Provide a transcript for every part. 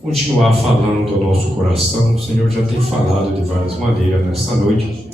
Continuar falando do nosso coração. O Senhor já tem falado de várias maneiras nesta noite.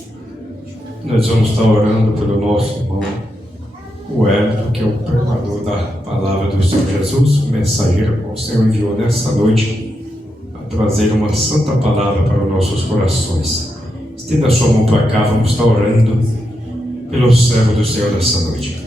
Nós vamos estar orando pelo nosso irmão, o Hélio, que é o pregador da palavra do Senhor Jesus, o mensageiro que o Senhor enviou nesta noite a trazer uma santa palavra para os nossos corações. Estenda a sua mão para cá, vamos estar orando pelo servo do Senhor nesta noite.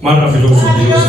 Maravilhoso Deus,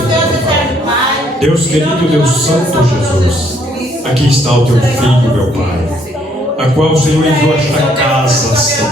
Deus querido, Deus santo Jesus, aqui está o teu filho, meu Pai, a qual o Senhor enviou esta casa, Senhor,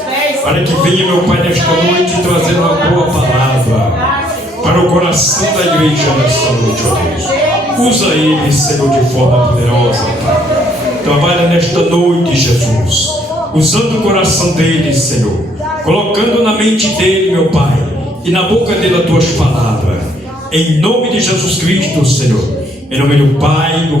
para que venha, meu Pai, nesta noite trazer uma boa palavra para o coração da igreja nesta noite, ó Deus. Usa ele, Senhor, de forma poderosa, Pai. Trabalha nesta noite, Jesus, usando o coração dele, Senhor, colocando na mente dele, meu Pai, e na boca dele as tuas palavras, em nome de Jesus Cristo, Senhor, em nome do Pai, do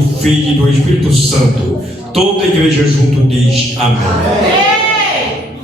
Filho e do Espírito Santo. Toda a igreja junto diz amém. Amém.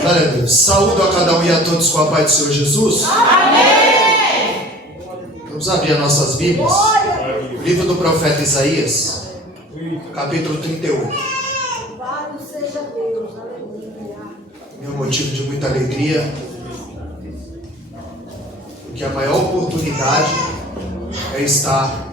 Glória a Deus. Saúdo a cada um e a todos com a paz do Senhor Jesus. Amém. Vamos abrir as nossas Bíblias. Livro do profeta Isaías, capítulo 38. Meu motivo de muita alegria, porque a maior oportunidade é estar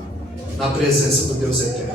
na presença do Deus Eterno.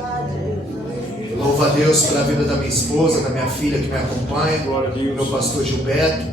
Louvo a Deus pela vida da minha esposa, da minha filha que me acompanha, meu pastor Gilberto.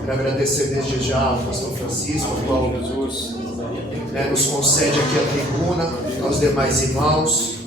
Quero agradecer desde já ao pastor Francisco, ao qual nos concede aqui a tribuna, aos demais irmãos.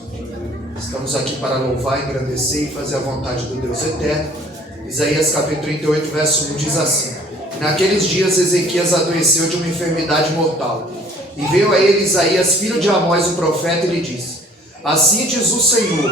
Estamos aqui para louvar, engrandecer e fazer a vontade do Deus Eterno. Isaías capítulo 38, verso 1 diz assim: Naqueles dias Ezequias adoeceu de uma enfermidade mortal, e veio a ele Isaías, filho de Amós, o profeta, e lhe disse: Assim diz o Senhor,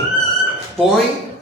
põe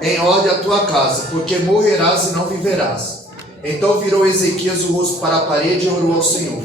em ordem a tua casa, porque morrerás e não viverás. Então virou Ezequias o rosto para a parede e orou ao Senhor,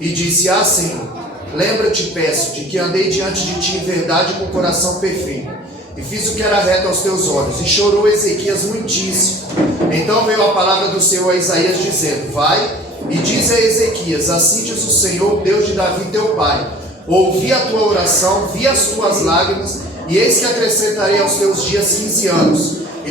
e disse: Ah, Senhor, lembra-te, peço, de que andei diante de ti em verdade com o coração perfeito, e fiz o que era reto aos teus olhos. E chorou Ezequias muitíssimo. Então veio a palavra do Senhor a Isaías, dizendo: Vai e diz a Ezequias: Assim diz o Senhor, Deus de Davi teu pai, ouvi a tua oração, vi as tuas lágrimas, e eis que acrescentarei aos teus dias 15 anos, e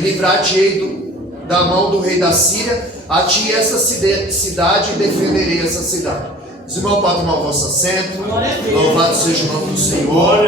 livrar-te-ei da mão do rei da Síria, a ti essa cidade, e defenderei essa cidade. Os irmãos podem tomar o vosso assento. Louvado seja o nome do Senhor.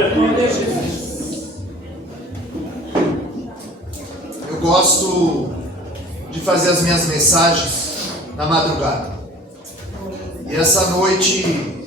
Eu gosto de fazer as minhas mensagens na madrugada. E essa noite,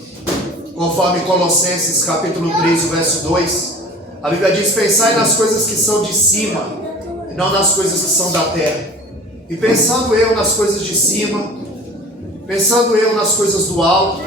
conforme Colossenses capítulo 3, verso 2, a Bíblia diz: Pensai nas coisas que são de cima, e não nas coisas que são da terra. E pensando eu nas coisas de cima, pensando eu nas coisas do alto,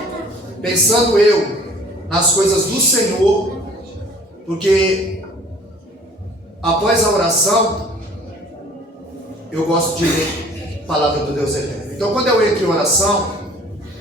pensando eu nas coisas do Senhor, porque após a oração, eu gosto de ler a palavra do Deus Eterno. Então, quando eu entro em oração,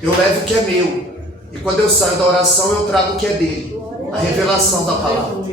eu levo o que é meu. E quando eu saio da oração, eu trago o que é dele, a revelação da palavra.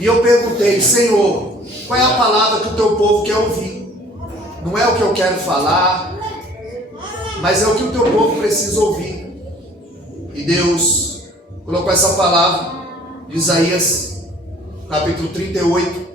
E eu perguntei: Senhor, qual é a palavra que o teu povo quer ouvir? Não é o que eu quero falar, mas é o que o teu povo precisa ouvir. E Deus colocou essa palavra de Isaías capítulo 38.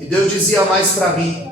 E Deus dizia mais para mim,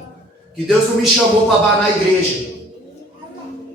que Deus não me chamou para abanar a igreja.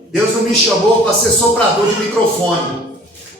Deus não me chamou para ser soprador de microfone.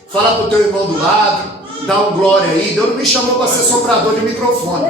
Fala para o teu irmão do lado, dá um glória aí. Deus não me chamou para ser soprador de microfone.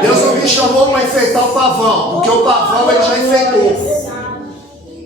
Deus não me chamou para enfeitar o pavão, porque o pavão ele já enfeitou.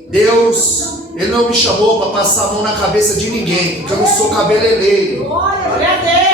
Deus, ele não me chamou para passar a mão na cabeça de ninguém, porque eu não sou cabeleireiro.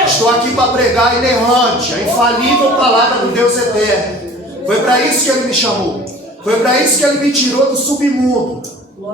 Estou aqui para pregar a inerrante, a infalível palavra do Deus Eterno. Foi para isso que ele me chamou. Foi para isso que ele me tirou do submundo,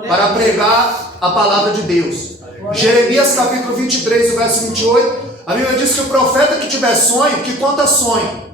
para pregar a palavra de Deus. Jeremias capítulo 23, verso 28, a Bíblia diz que o profeta que tiver sonho, que conta sonho.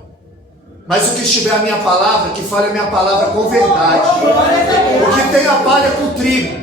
Mas o que estiver a minha palavra, que fale a minha palavra com verdade. O que tem a palha com trigo.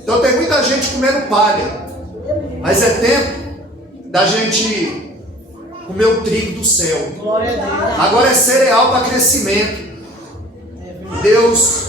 Então tem muita gente comendo palha, mas é tempo da gente comer o trigo do céu. Agora é cereal para crescimento. Deus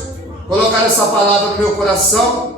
colocar essa palavra no meu coração,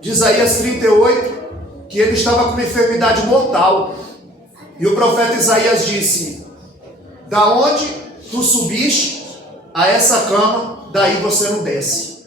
de Isaías 38, que ele estava com uma enfermidade mortal. E o profeta Isaías disse: da onde tu subiste a essa cama, daí você não desce.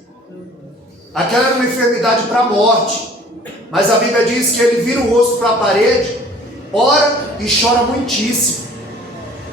Aquela era uma enfermidade para a morte, mas a Bíblia diz que ele vira o rosto para a parede, ora e chora muitíssimo.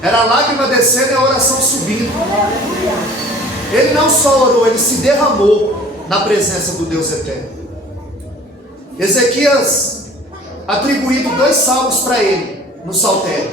Era a lágrima descendo e a oração subindo. Ele não só orou, ele se derramou na presença do Deus eterno. Ezequias atribuído 2 salmos para ele no saltério.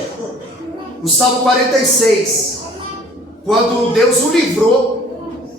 O Salmo 46, quando Deus o livrou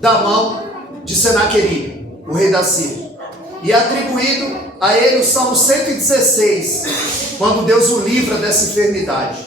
da mão de Senaqueribe, o rei da Síria. E atribuído a ele o Salmo 116, quando Deus o livra dessa enfermidade.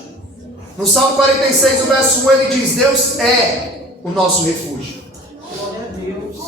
No Salmo 46, o verso 1, ele diz: Deus é o nosso refúgio.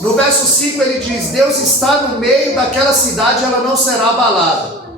No verso 5 ele diz: Deus está no meio daquela cidade, ela não será abalada.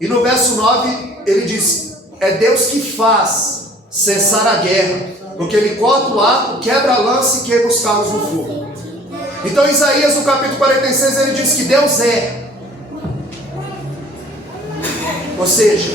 E no verso 9 ele diz: é Deus que faz cessar a guerra, porque ele corta o arco, quebra a lança e queima os carros no fogo. Então Isaías no capítulo 46 ele diz que Deus é. Ou seja,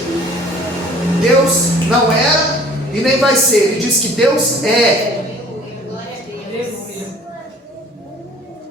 Deus não era e nem vai ser. Ele diz que Deus é.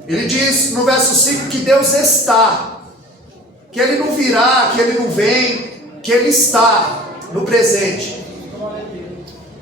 Ele diz no verso 5 que Deus está, que Ele não virá, que Ele não vem, que Ele está no presente.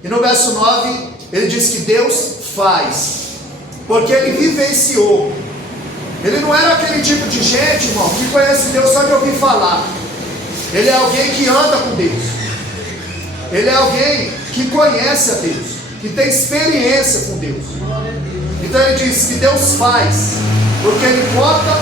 E no verso 9 ele diz que Deus faz, porque Ele vivenciou. Ele não era aquele tipo de gente, irmão, que conhece Deus só de ouvir falar. Ele é alguém que anda com Deus. Ele é alguém que conhece a Deus, que tem experiência com Deus. Então ele diz que Deus faz, porque Ele corta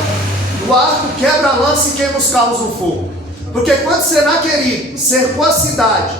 o arco, quebra a lança e queima os carros no fogo. Porque quando Senaqueribe cercou a cidade,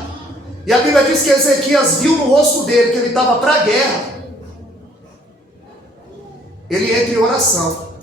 e a Bíblia diz que Ezequias viu no rosto dele que ele estava para a guerra, ele entra em oração.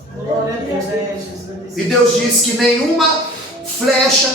E Deus diz que nenhuma flecha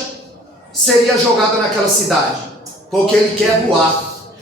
seria jogada naquela cidade, porque Ele quebra o arco.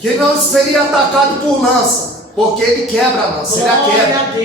Que ele não seria atacado por lança, porque Ele quebra a lança, Ele a quebra.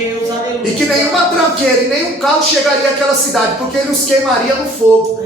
E que nenhuma tranqueira e nenhum carro chegaria àquela cidade, porque Ele os queimaria no fogo.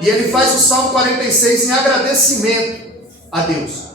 E ele faz o Salmo 46 em agradecimento a Deus.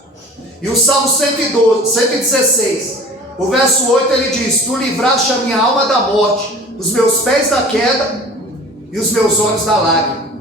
E o Salmo 116, o verso 8, ele diz: tu livraste a minha alma da morte, os meus pés da queda e os meus olhos da lágrima.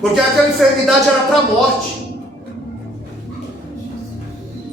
Porque aquela enfermidade era para a morte.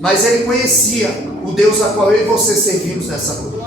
Mas ele conhecia o Deus a qual eu e você servimos nessa noite.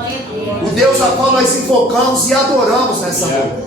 O Deus a qual nós invocamos e adoramos nessa noite.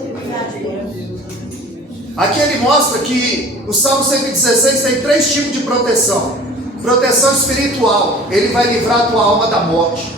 Aqui ele mostra que o Salmo 116 tem 3 tipos de proteção. Proteção espiritual, Ele vai livrar a tua alma da morte.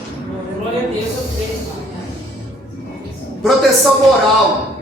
Proteção moral,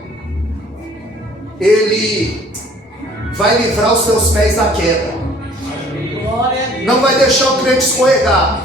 Ele vai livrar os teus pés da queda. Não vai deixar o crente escorregar.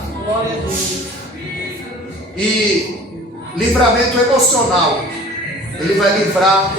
E livramento emocional, Ele vai livrar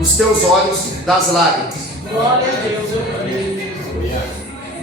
os teus olhos das lágrimas. Glória a Deus, eu creio.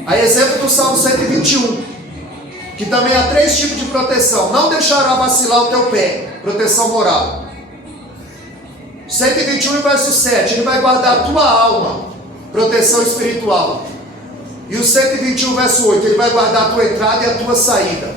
A exemplo do Salmo 121, que também há 3 tipos de proteção. Não deixará vacilar o teu pé, proteção moral. 121 verso 7, Ele vai guardar a tua alma, proteção espiritual. E o 121 verso 8, Ele vai guardar a tua entrada e a tua saída.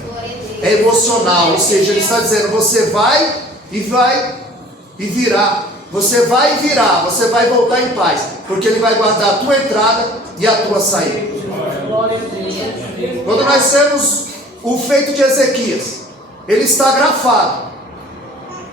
É emocional, ou seja, Ele está dizendo: você vai e virá. Você vai e virá, você vai voltar em paz, porque Ele vai guardar a tua entrada e a tua saída. Quando nós temos o feito de Ezequias, ele está grafado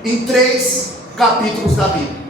em 3 capítulos da Bíblia.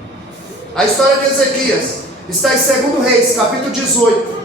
A história de Ezequias está em 2 Reis, capítulo 18.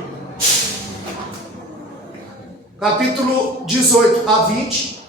Capítulo 18 a 20.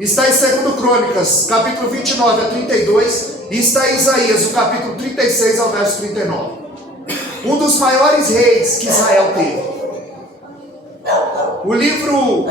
Está em 2 Crônicas, capítulo 29 a 32. E está em Isaías, o capítulo 36 ao verso 39. Um dos maiores reis que Israel teve. O livro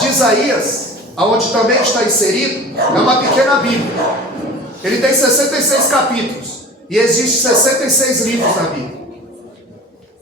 de Isaías, onde também está inserido, é uma pequena Bíblia. Ele tem 66 capítulos. E existem 66 livros na Bíblia.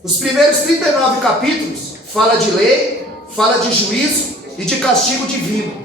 Os primeiros 39 capítulos fala de lei, fala de juízo e de castigo divino.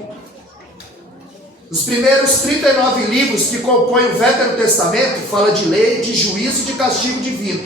Os primeiros 39 livros que compõem o Velho Testamento fala de lei, de juízo e de castigo divino.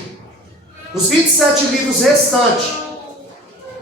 Os 27 livros restantes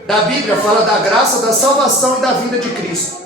da Bíblia fala da graça, da salvação e da vinda de Cristo.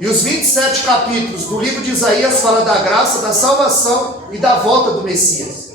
E os 27 capítulos do livro de Isaías fala da graça, da salvação e da volta do Messias.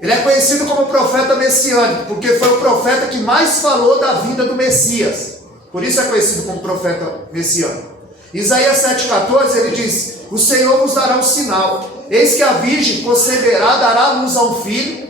Ele é conhecido como profeta messiânico, porque foi o profeta que mais falou da vinda do Messias. Por isso é conhecido como profeta messiânico. Isaías 7,14 ele diz: o Senhor vos dará um sinal, eis que a virgem conceberá, dará luz a um filho,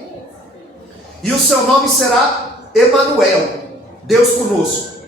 e o seu nome será Emanuel, Deus conosco.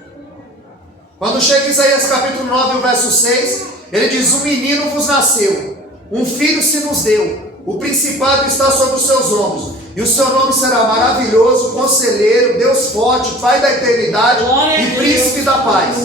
Quando chega em Isaías capítulo 9, o verso 6, ele diz: um menino vos nasceu, um filho se nos deu, o principado está sobre os seus ombros, e o seu nome será maravilhoso, conselheiro, Deus forte, Pai da eternidade e príncipe da paz.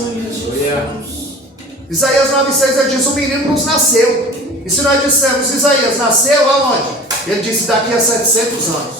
Isaías 9,6 ele diz: o menino nos nasceu. E se nós dissermos Isaías nasceu aonde? Ele disse: daqui a 700 anos.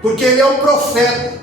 Porque ele é um profeta.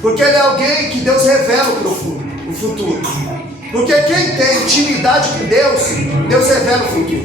Porque ele é alguém que Deus revela o futuro. Porque quem tem intimidade com Deus, Deus revela o futuro.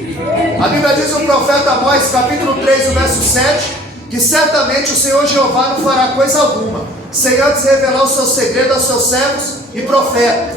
A Bíblia diz no profeta Amós, capítulo 3, verso 7, que certamente o Senhor Jeová não fará coisa alguma, sem antes revelar o seu segredo aos seus servos e profetas.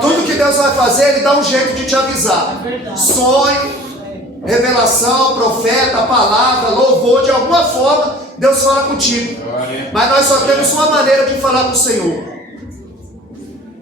Tudo que Deus vai fazer, Ele dá um jeito de te avisar. Sonho, revelação, profeta, palavra, louvor, de alguma forma, Deus fala contigo. Mas nós só temos uma maneira de falar com o Senhor.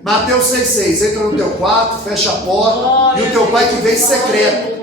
Mateus 6,6, entra no teu quarto, fecha a porta, e o teu pai que vem em secreto.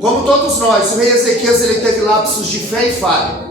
Como todos nós, o rei Ezequias ele teve lapsos de fé e falha.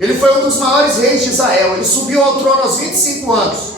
Ele foi um dos maiores reis de Israel. Ele subiu ao trono aos 25 anos.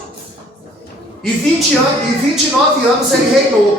E 29 anos ele reinou.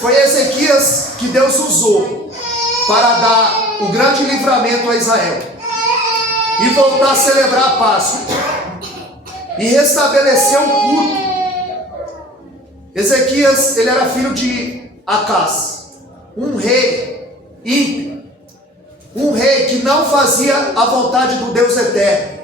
Foi Ezequias que Deus usou para dar o grande livramento a Israel. E voltar a celebrar a Páscoa. E restabelecer o culto. Ezequias, ele era filho de Acás, um rei ímpio. Um rei que não fazia a vontade do Deus eterno.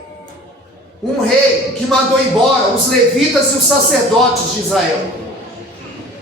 Um rei que mandou embora os levitas e os sacerdotes de Israel.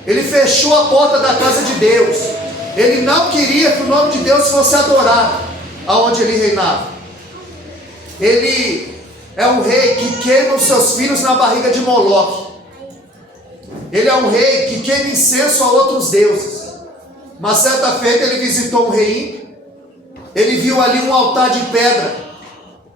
Ele fechou a porta da casa de Deus. Ele não queria que o nome de Deus fosse adorado aonde ele reinava. Ele é um rei que queima os seus filhos na barriga de Moloque. Ele é um rei que queima incenso a outros deuses. Uma certa feita ele visitou um rei ímpio. Ele viu ali um altar de pedra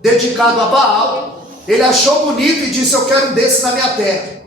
dedicado a Baal. Ele achou bonito e disse: eu quero um desses na minha terra.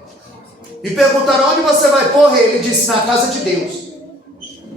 E perguntaram: onde você vai pôr, rei? Ele disse: na casa de Deus.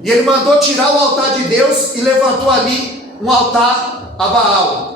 E ele mandou tirar o altar de Deus e levantou ali um altar a Baal.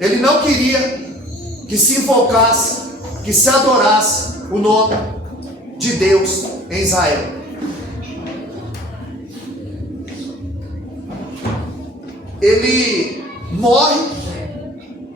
Ele não queria que se invocasse, que se adorasse o nome de Deus em Israel. Ele morre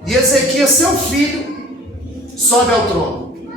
e Ezequias, seu filho, sobe ao trono.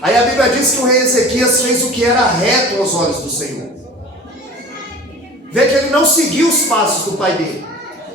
Aí a Bíblia diz que o rei Ezequias fez o que era reto aos olhos do Senhor. Vê que ele não seguiu os passos do pai dele,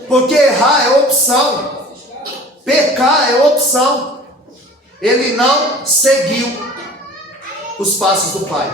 porque errar é opção, pecar é opção. Ele não seguiu os passos do pai,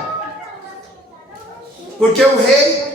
porque o rei,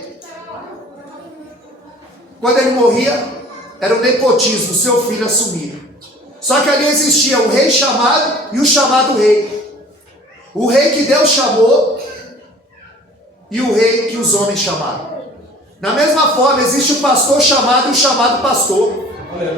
quando ele morria, era um nepotismo, seu filho assumia. Só que ali existia o rei chamado e o chamado rei. O rei que Deus chamou e o rei que os homens chamaram. Da mesma forma, existe o pastor chamado e o chamado pastor.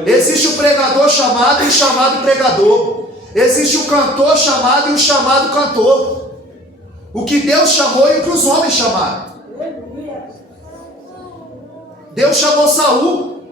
Existe o pregador chamado e o chamado pregador. Existe o cantor chamado e o chamado cantor. O que Deus chamou e o que os homens chamaram. Deus chamou Saul.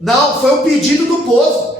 Não, foi um pedido do povo.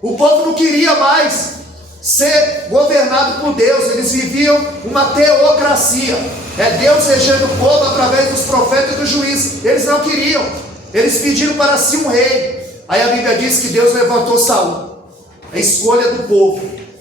O povo não queria mais ser governado por Deus. Eles viviam uma teocracia. É Deus regendo o povo através dos profetas e dos juízes. Eles não queriam. Eles pediram para si um rei. Aí a Bíblia diz que Deus levantou Saul, a escolha do povo.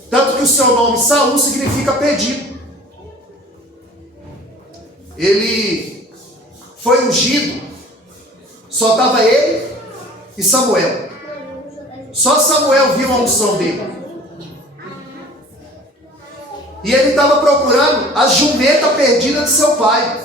Tanto que o seu nome Saul significa pedido. Ele foi ungido. Só estava ele e Samuel. Só Samuel viu a unção dele. E ele estava procurando a jumenta perdida de seu pai.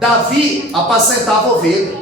Davi apacentava ovelha.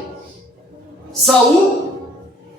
Saul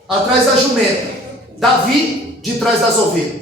atrás da jumenta. Davi de trás das ovelhas.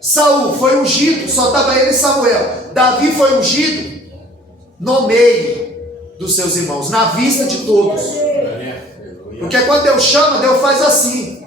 Saul foi ungido, só estava ele e Samuel. Davi foi ungido no meio dos seus irmãos, na vista de todos. Porque quando Deus chama, Deus faz assim.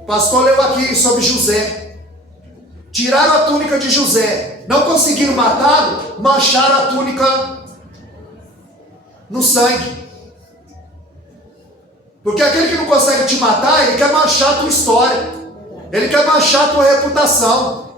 O pastor leu aqui sobre José. Tiraram a túnica de José, não conseguiram matá-lo, mancharam a túnica no sangue. Porque aquele que não consegue te matar, ele quer manchar a tua história, ele quer manchar a tua reputação.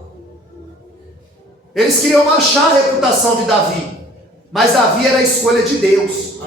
Eles queriam manchar a reputação de Davi, mas Davi era a escolha de Deus.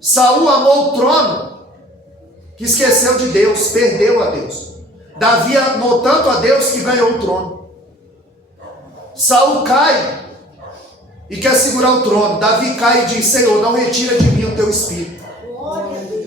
Saul amou o trono, que esqueceu de Deus, perdeu a Deus. Davi amou tanto a Deus que ganhou o trono. Saul cai e quer segurar o trono. Davi cai e diz: Senhor, não retira de mim o teu espírito.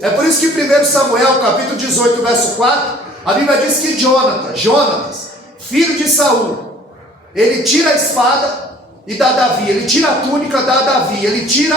É por isso que em 1 Samuel, capítulo 18, verso 4, a Bíblia diz que Jonatas, filho de Saul, ele tira a espada e dá a Davi, ele tira a túnica, dá a Davi, ele tira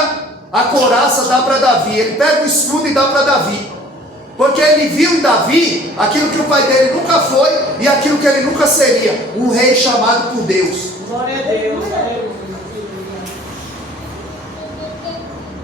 a couraça, dá para Davi, ele pega o escudo e dá para Davi. Porque ele viu em Davi aquilo que o pai dele nunca foi e aquilo que ele nunca seria, um rei chamado por Deus. Glória a Deus.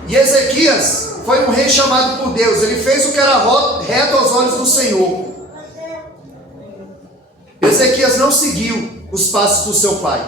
E Ezequias foi um rei chamado por Deus. Ele fez o que era reto aos olhos do Senhor. Ezequias não seguiu os passos do seu pai.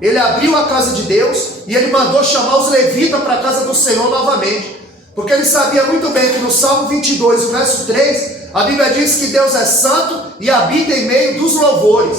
Ele abriu a casa de Deus e ele mandou chamar os levitas para a casa do Senhor novamente. Porque ele sabia muito bem que no Salmo 22, o verso 3, a Bíblia diz que Deus é santo e habita em meio dos louvores.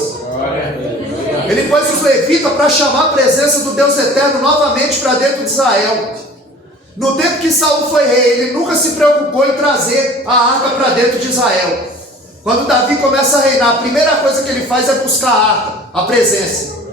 Ele pôs os levitas para chamar a presença do Deus eterno novamente para dentro de Israel. No tempo que Saul foi rei, ele nunca se preocupou em trazer a arca para dentro de Israel. Quando Davi começa a reinar, a primeira coisa que ele faz é buscar a arca, a presença.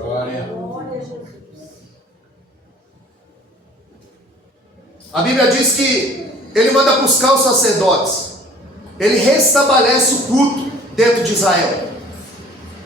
A Bíblia diz que ele manda buscar os sacerdotes. Ele restabelece o culto dentro de Israel.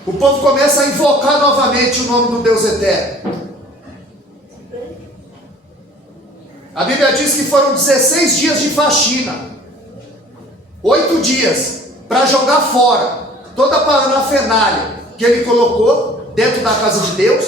O povo começa a invocar novamente o nome do Deus eterno. A Bíblia diz que foram 16 dias de faxina. 8 dias para jogar fora toda a parafernália que ele colocou dentro da casa de Deus,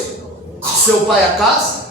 seu pai a casa.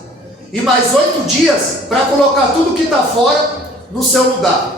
E mais 8 dias para colocar tudo que está fora no seu lugar.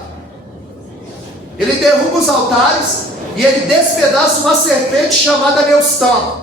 Ele derruba os altares e ele despedaça uma serpente chamada Neustã,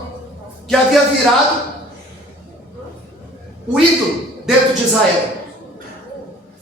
que havia virado o ídolo dentro de Israel.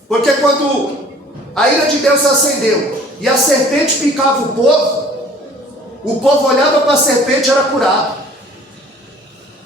Porque quando a ira de Deus se acendeu e a serpente picava o povo olhava para a serpente e era curado.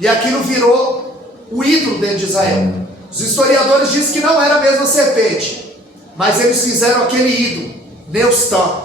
E aquilo virou o ídolo dentro de Israel. Os historiadores dizem que não era a mesma serpente, mas eles fizeram aquele ídolo, Neustã.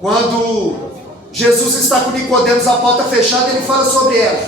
Quando Jesus está com Nicodemos, a porta fechada, ele fala sobre ela.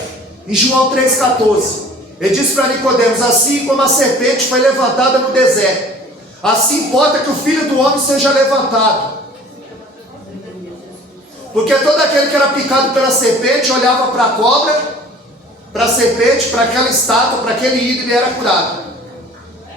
Em João 3,14, ele diz para Nicodemos: assim como a serpente foi levantada no deserto, assim importa que o Filho do Homem seja levantado. Porque todo aquele que era picado pela serpente olhava para a cobra, para a serpente, para aquela estátua, para aquele ídolo, e era curado.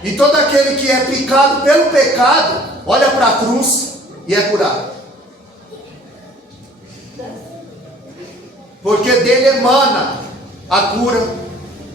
E todo aquele que é picado pelo pecado olha para a cruz e é curado. Porque dele emana a cura,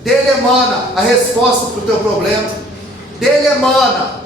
dele emana a resposta para o teu problema, dele emana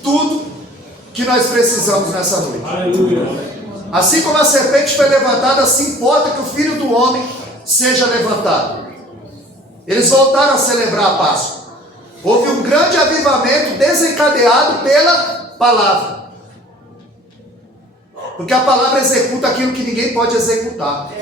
tudo que nós precisamos nessa noite. Aleluia. Assim como a serpente foi levantada, assim importa que o Filho do Homem seja levantado. Eles voltaram a celebrar a Páscoa. Houve um grande avivamento desencadeado pela palavra. Porque a palavra executa aquilo que ninguém pode executar.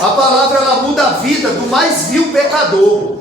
A palavra, ela muda a vida do mais vil pecador.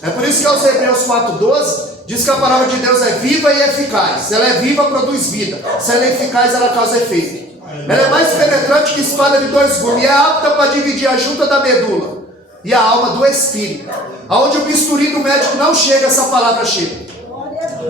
É por isso que aos Hebreus 4,12 diz que a palavra de Deus é viva e eficaz. Se ela é viva, produz vida. Se ela é eficaz, ela causa efeito. Ela é mais penetrante que espada de dois gumes. E é apta para dividir a junta da medula e a alma do espírito. Aonde o bisturi do médico não chega, essa palavra chega.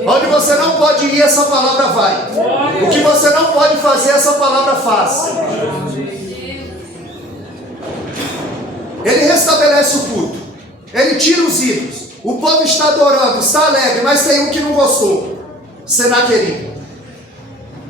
Onde você não pode ir, essa palavra vai. O que você não pode fazer, essa palavra faz. Ele restabelece o culto. Ele tira os ídolos. O povo está adorando, está alegre, mas tem um que não gostou. Senaqueribe.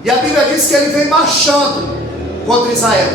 E a Bíblia diz que ele vem marchando contra Israel.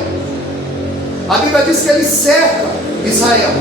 A Bíblia diz que ele cerca Israel.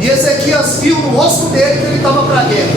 E Ezequias viu no rosto dele que ele estava para a guerra.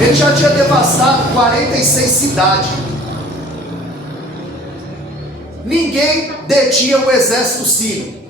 Ele já tinha devastado 46 cidades. Ninguém detinha o exército sírio.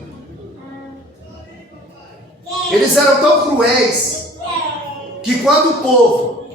Eles eram tão cruéis que quando o povo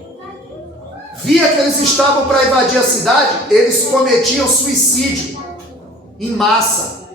via que eles estavam para invadir a cidade, eles cometiam suicídio em massa,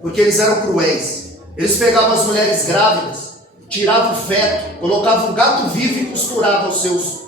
porque eles eram cruéis. Eles pegavam as mulheres grávidas, tiravam o feto, colocavam um gato vivo e costuravam os seus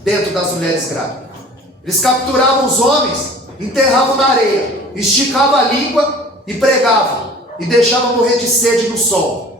dentro das mulheres grávidas. Eles capturavam os homens, enterravam na areia, esticavam a língua e pregavam, e deixavam morrer de sede no sol.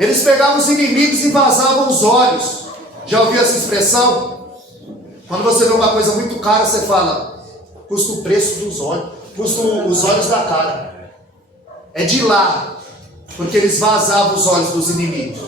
Eles pegavam os inimigos e vazavam os olhos. Já ouviu essa expressão? Quando você vê uma coisa muito cara, você fala, custa o preço dos olhos, custa os olhos da cara. É de lá, porque eles vazavam os olhos dos inimigos.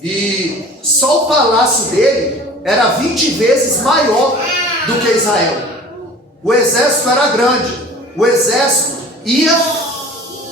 E só o palácio dele era 20 vezes maior do que Israel. O exército era grande. O exército ia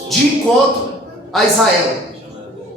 de encontro a Israel.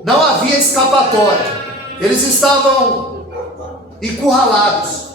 Não havia escapatória. Eles estavam encurralados.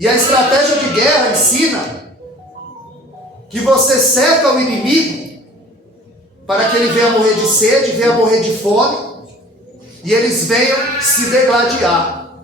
E a estratégia de guerra ensina que você cerca o inimigo para que ele venha morrer de sede, venha morrer de fome, e eles venham se degladiar.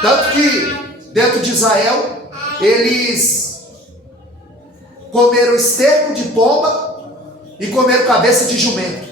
Tanto que dentro de Israel eles comeram esterco de pomba e comeram cabeça de jumento,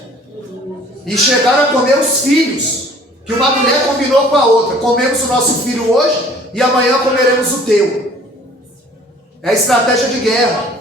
e chegaram a comer os filhos, que uma mulher combinou com a outra: comemos o nosso filho hoje e amanhã comeremos o teu. É a estratégia de guerra.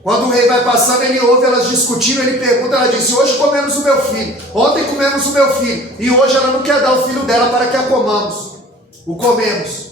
Quando o rei vai passando, ele ouve elas discutindo, ele pergunta, ela diz: hoje comemos o meu filho, ontem comemos o meu filho, e hoje ela não quer dar o filho dela para que a comamos. O comemos.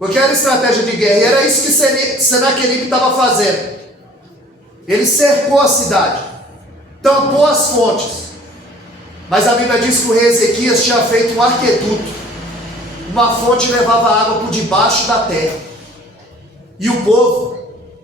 Porque era estratégia de guerra, e era isso que Senaqueribe estava fazendo. Ele cercou a cidade, tampou as fontes. Mas a Bíblia diz que o rei Ezequias tinha feito um arqueduto. Uma fonte levava água por debaixo da terra. E o povo,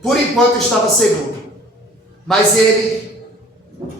por enquanto, estava seguro. Mas ele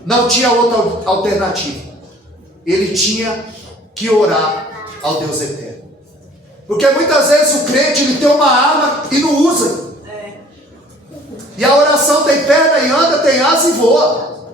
não tinha outra alternativa. Ele tinha que orar ao Deus eterno. Porque muitas vezes o crente, ele tem uma arma e não usa. E a oração tem perna e anda, tem asa e voa.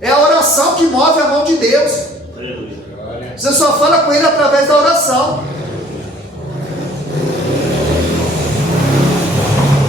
É a oração que move a mão de Deus. Você só fala com ele através da oração.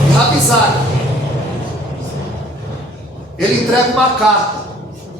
E Rabizai, ele entrega uma carta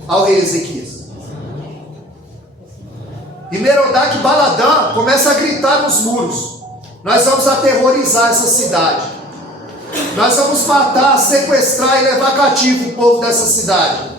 ao rei Ezequias. E Merodach Baladã começa a gritar nos muros: nós vamos aterrorizar essa cidade. Nós vamos matar, sequestrar e levar cativo o povo dessa cidade.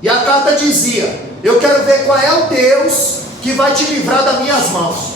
E a carta dizia: eu quero ver qual é o Deus que vai te livrar das minhas mãos.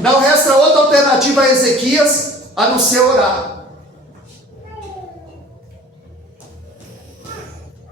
Não resta outra alternativa a Ezequias a não ser orar.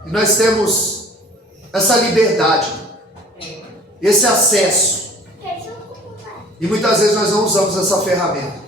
E nós temos essa liberdade, esse acesso. E muitas vezes nós não usamos essa ferramenta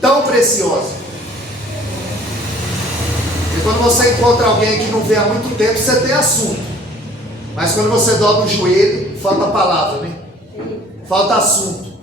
tão preciosa. E quando você encontra alguém que não vê há muito tempo, você tem assunto. Mas quando você dobra o joelho, falta palavra, né? Falta assunto.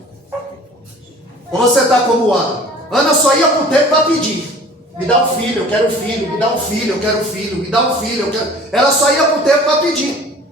Ou você está como Ana. Ana só ia para o templo para pedir: me dá um filho, eu quero um filho, me dá um filho, eu quero um filho, me dá um filho, eu quero. Ela só ia para o templo para pedir.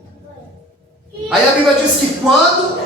Aí a Bíblia diz que quando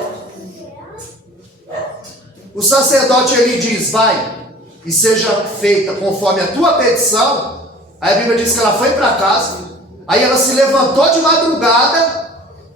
o sacerdote ele diz: vai e seja feita conforme a tua petição, Aí a Bíblia diz que ela foi para casa. Aí ela se levantou de madrugada.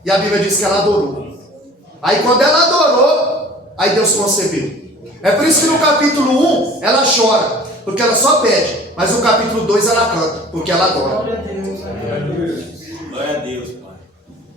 E a Bíblia diz que ela adorou. Aí quando ela adorou, aí Deus concebeu. É por isso que no capítulo 1 ela chora, porque ela só pede. Mas no capítulo 2 ela canta, porque ela adora. Glória a Deus. Glória a Deus, Pai.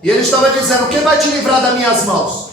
E ele estava dizendo: quem vai te livrar das minhas mãos?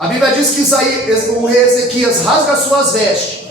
A Bíblia diz que o rei Ezequias rasga suas vestes.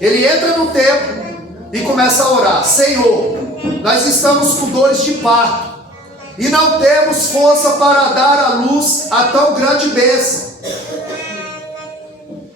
Ele entra no templo e começa a orar: Senhor, nós estamos com dores de parto e não temos força para dar à luz a tão grande bênção.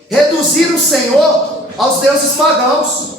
Reduzir o Senhor aos deuses pagãos.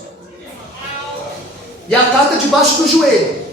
E a carta debaixo do joelho.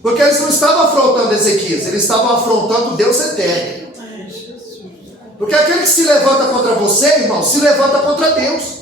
Porque eles não estavam afrontando Ezequias, eles estavam afrontando o Deus eterno. Porque aquele que se levanta contra você, irmão, se levanta contra Deus.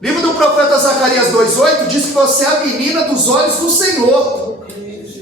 Livro do profeta Zacarias 2,8 diz que você é a menina dos olhos do Senhor.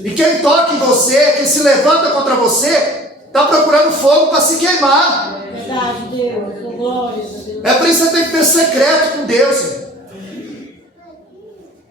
E quem toca em você, quem se levanta contra você, está procurando fogo para se queimar. Verdade, Deus. Glória a Deus. É por isso que você tem que ter secreto com Deus, irmão.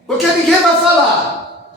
Porque ninguém vai falar,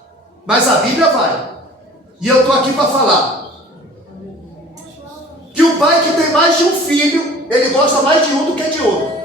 mas a Bíblia vai. E eu estou aqui para falar que o pai que tem mais de um filho, ele gosta mais de um do que de outro.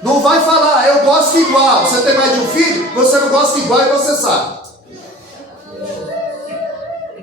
Não vai falar: eu gosto igual. Você tem mais de um filho, você não gosta igual e você sabe.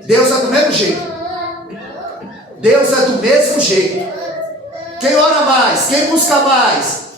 Deus é do mesmo jeito. Deus é do mesmo jeito. Quem ora mais, quem busca mais.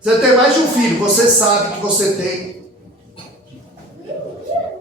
Você tem mais de um filho, você sabe que você tem.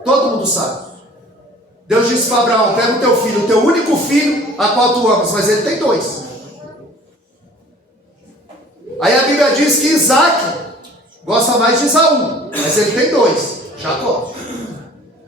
Todo mundo sabe. Deus disse para Abraão: pega o teu filho, o teu único filho, a qual tu amas, mas ele tem dois. Aí a Bíblia diz que Isaac gosta mais de Esaú, mas ele tem dois, Jacó.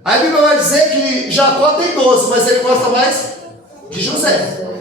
Aí a Bíblia vai dizer que Jacó tem 12, mas ele gosta mais de José.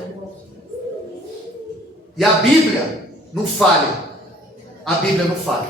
E a Bíblia não falha. A Bíblia não falha.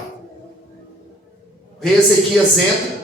O rei Ezequias entra,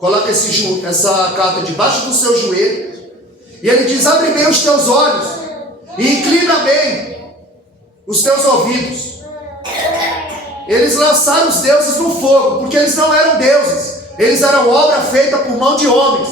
coloca essa carta debaixo do seu joelho, e ele diz: abre bem os teus olhos e inclina bem os teus ouvidos. Eles lançaram os deuses no fogo, porque eles não eram deuses, eles eram obra feita por mão de homens.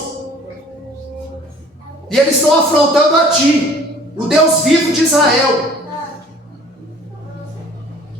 E eles estão afrontando a ti, o Deus vivo de Israel.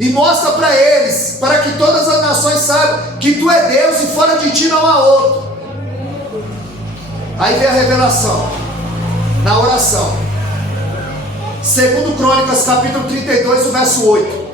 E mostra para eles, para que todas as nações saibam que tu é Deus e fora de ti não há outro. Aí vem a revelação, na oração. 2 Crônicas, capítulo 32, o verso 8.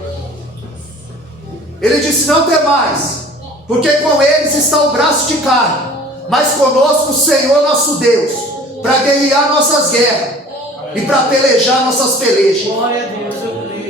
Ele disse: não temais, porque com eles está o braço de carne, mas conosco o Senhor nosso Deus, para guerrear nossas guerras e para pelejar nossas pelejas. Glória a Deus, eu creio.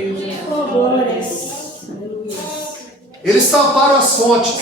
Glórias. Eles tamparam as fontes,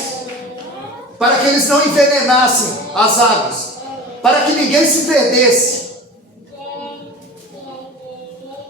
para que eles não envenenassem as águas, para que ninguém se perdesse.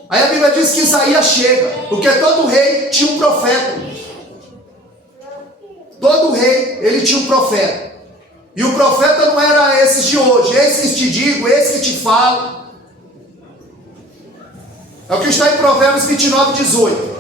Aí a Bíblia diz que Isaías chega, porque todo rei tinha um profeta. Todo rei, ele tinha um profeta. E o profeta não era esses de hoje: eis que te digo, eis que te falo. É o que está em Provérbios 29, 18.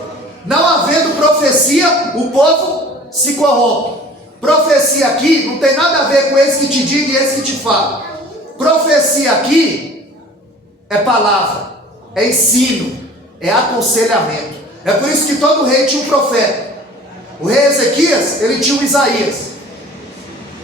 Não havendo profecia, o povo se corrompe. Profecia aqui não tem nada a ver com esse que te diga e esse que te fala. Profecia aqui é palavra, é ensino, é aconselhamento. É por isso que todo rei tinha um profeta. O rei Ezequias, ele tinha um Isaías.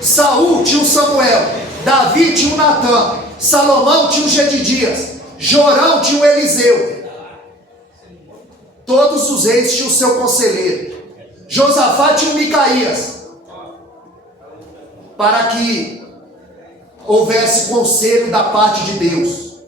Saul tinha um Samuel. Davi tinha um Natã. Salomão tinha um Gedidias. Jorão tinha um Eliseu. Todos os reis tinham o seu conselheiro. Josafá tinha um Micaías, para que houvesse conselho da parte de Deus,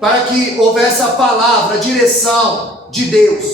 para que houvesse a palavra, a direção de Deus.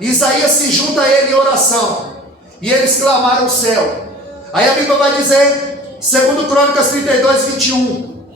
Isaías se junta a ele em oração, e eles clamaram o céu. Aí a Bíblia vai dizer, 2 Crônicas 32, 21,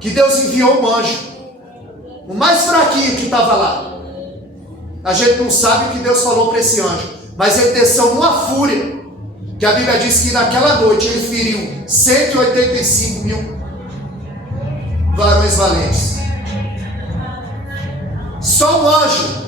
que Deus enviou um anjo, o mais fraquinho que estava lá. A gente não sabe o que Deus falou para esse anjo, mas ele desceu numa fúria, que a Bíblia diz que naquela noite ele feriu 185.000 varões valentes. Só um anjo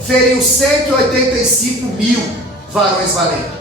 feriu 185.000 varões valentes.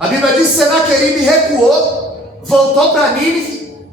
A Bíblia diz que Senaqueribe recuou, voltou para Nínive,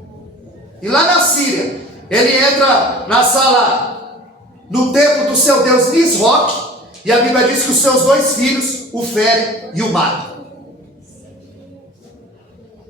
e lá na Síria, ele entra na sala, no templo do seu Deus Nisroque, e a Bíblia diz que os seus 2 filhos o ferem e o matam.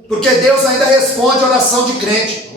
Porque Deus ainda responde a oração de crente.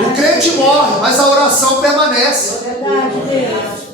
O crente morre, mas a oração permanece. Verdade, Deus.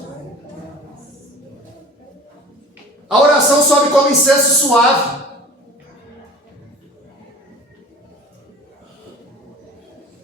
A oração sobe como incenso suave.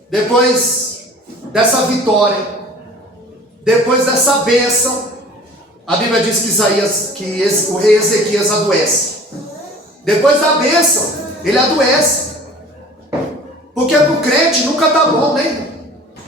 Depois dessa vitória, depois dessa bênção, a Bíblia diz que o rei Ezequias adoece. Depois da bênção, ele adoece. Porque para o crente nunca está bom, né?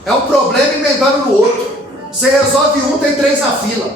É um problema emendando no outro. Você resolve um, tem 3 na fila.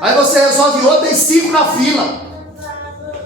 Aí você resolve outro, tem 5 na fila.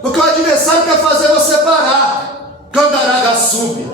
Porque o adversário quer fazer você parar. Candaraga sube.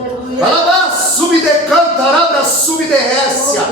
Alabá, sube de cantarabra, sube de récia.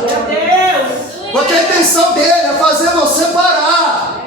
Porque a intenção dele é fazer você parar.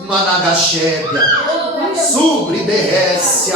Managachébia, sube de récia.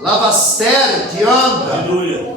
Lavastério que anda. Aleluia.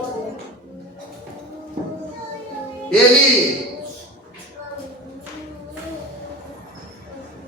Ele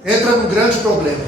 entra num grande problema.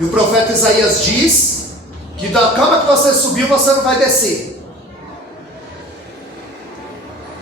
E o profeta Isaías diz que da cama que você subiu, você não vai descer.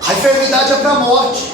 A enfermidade é para a morte.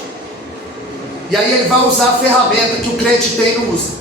E aí ele vai usar a ferramenta que o crente tem e não usa.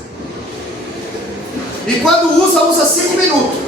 E quando usa 5 minutos.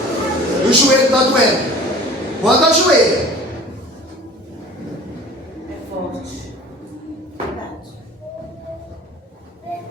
E o joelho está doendo. Quando ajoelha, É forte. Verdade.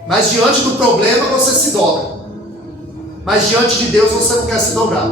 mas diante do problema você se dobra. Mas diante de Deus você não quer se dobrar.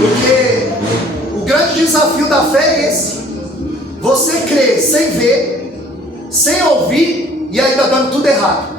Porque o grande desafio da fé é esse. Você crer sem ver, sem ouvir e ainda dando tudo errado.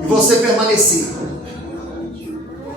E você permanecer.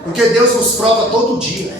Porque Deus nos prova todo dia.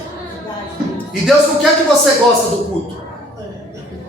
E Deus não quer que você goste do culto.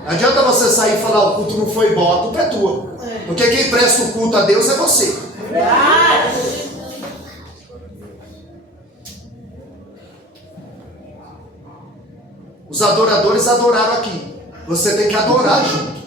Não adianta você sair e falar: o culto não foi bom, a culpa é tua. Porque quem presta o culto a Deus é você. Os adoradores adoraram aqui. Você tem que adorar junto.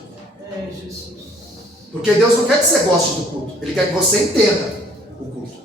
Porque Deus não quer que você goste do culto. Ele quer que você entenda o culto.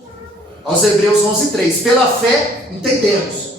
Aos Hebreus 11:3. Pela fé entendemos.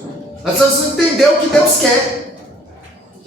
Nós precisamos entender o que Deus quer.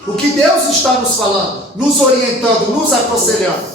O que Deus está nos falando, nos orientando, nos aconselhando.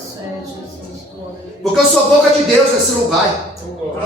Porque eu sou boca de Deus nesse lugar.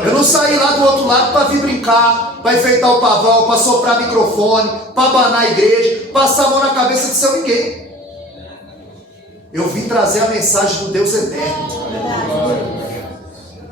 Eu não saí lá do outro lado para vir brincar, para enfeitar o pavão, para soprar microfone, para abanar a igreja, passar a mão na cabeça de seu ninguém. Eu vim trazer a mensagem do Deus eterno.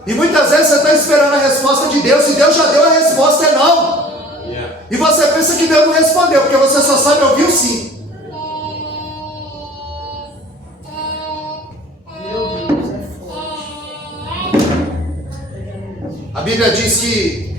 E muitas vezes você está esperando a resposta de Deus, e Deus já deu a resposta, é não. E você pensa que Deus não respondeu, porque você só sabe ouvir o sim. A Bíblia diz que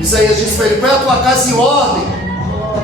Isaías diz para ele: põe a tua casa em ordem.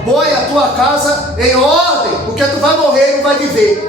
Põe a tua casa em ordem, porque tu vai morrer e não vai viver.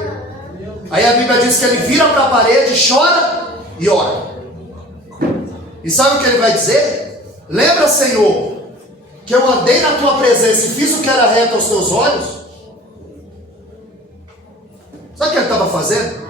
Aí a Bíblia diz que ele vira para a parede, chora e ora. E sabe o que ele vai dizer? Lembra, Senhor, que eu andei na tua presença e fiz o que era reto aos teus olhos? Sabe o que ele estava fazendo?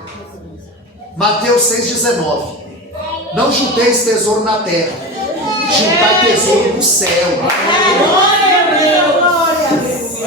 Mateus 6,19. Não junteis tesouro na terra, juntai tesouro no céu.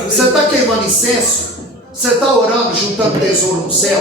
Você está queimando incenso? Você está orando, juntando tesouro no céu?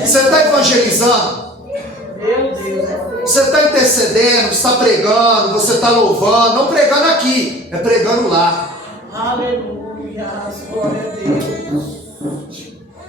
Você está evangelizando? Você está intercedendo, você está pregando, você está louvando? Não pregando aqui, é pregando lá. Aleluia, glória a Deus.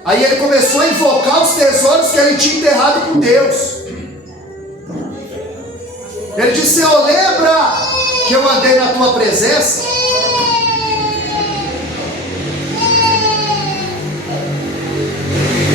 Aí ele começou a invocar os tesouros que ele tinha enterrado com Deus. Ele disse: Senhor, lembra que eu andei na tua presença?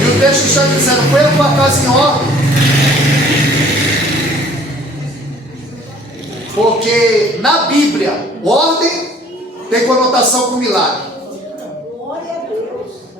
E o texto está dizendo: põe a tua casa em ordem. Porque na Bíblia, ordem tem conotação com milagre.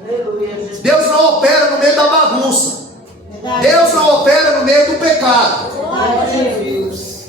Aleluia, Jesus. Deus não opera no meio da bagunça. Verdade. Deus não opera no meio do pecado. Glória a Deus.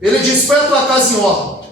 Ele diz: põe a tua casa em ordem.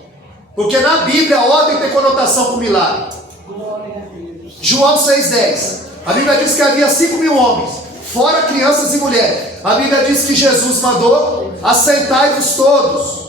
Porque na Bíblia a ordem tem conotação com milagre. Glória a Deus. João 6,10. A Bíblia diz que havia 5.000 homens, fora crianças e mulheres. A Bíblia diz que Jesus mandou: assentai-vos todos.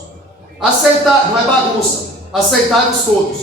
Assentar, não é bagunça. Assentai-vos todos.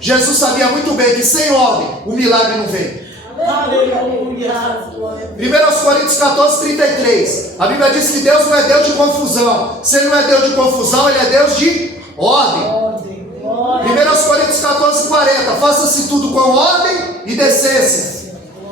Jesus sabia muito bem que sem ordem o milagre não vem. Aleluia. Glória a Deus. 1 Coríntios 14:33. A Bíblia diz que Deus não é Deus de confusão. Se Ele não é Deus de confusão, Ele é Deus de ordem. Ordem. Glória 1 Coríntios 14:40. Faça-se tudo com ordem e decência.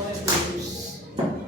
a Deus.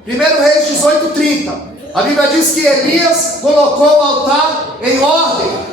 1 Reis 18:30. A Bíblia diz que Elias colocou o altar em ordem.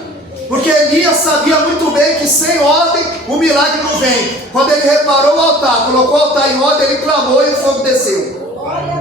Porque Elias sabia muito bem que sem ordem o milagre não vem. Quando ele reparou o altar, colocou o altar em ordem, ele clamou e o fogo desceu.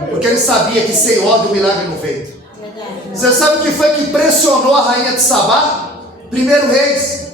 Porque ele sabia que sem ordem o milagre não veio. Verdade. Você sabe o que foi que pressionou a rainha de Sabá? 1 Reis,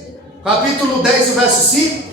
capítulo 10, o verso 5.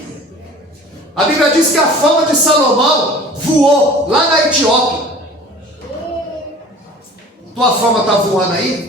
A Bíblia diz que a fama de Salomão voou lá na Etiópia. Tua fama está voando aí?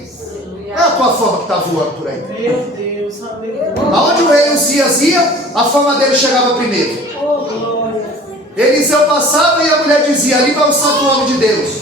É a tua fama que está voando por aí. Meu Deus, aleluia. Aonde o rei Uzias ia, a fama dele chegava primeiro. Oh, glória. Eliseu passava e a mulher dizia: ali vai o santo homem de Deus.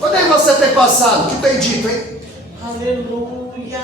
Onde é que você tem passado? O que tem dito, hein? Aleluia.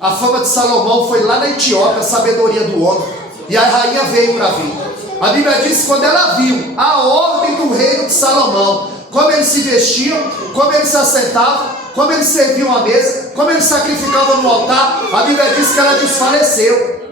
A fama de Salomão foi lá na Etiópia, a sabedoria do homem. E a rainha veio para vir. A Bíblia diz que quando ela viu a ordem do reino de Salomão, como eles se vestiam, como eles se assentavam, como eles serviam à mesa, como eles sacrificavam no altar, a Bíblia diz que ela desfaleceu.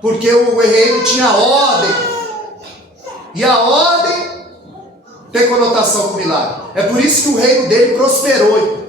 Porque o reino tinha ordem. E a ordem tem conotação com milagre. É por isso que o reino dele prosperou.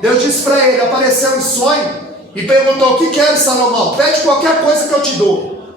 Deus disse para ele, apareceu em sonho e perguntou: o que queres, Salomão? Pede qualquer coisa que eu te dou.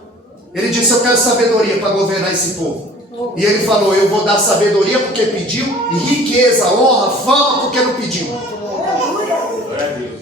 Ele disse: eu quero sabedoria para governar esse povo. E ele falou: eu vou dar sabedoria porque pediu, e riqueza, honra, fama porque não pediu.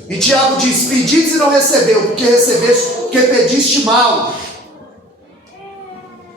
E Tiago diz: pediste e não recebeu, porque recebeste, porque pediste mal.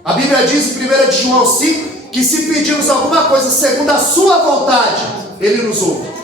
A Bíblia diz em 1 de João 5 que se pedirmos alguma coisa segundo a sua vontade, Ele nos ouve.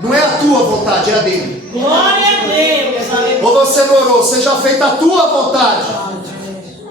Não é a tua vontade, é a dele. Glória a Deus. Aleluia. Ou você não orou: seja feita a tua vontade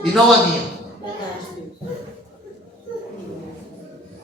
e não a minha.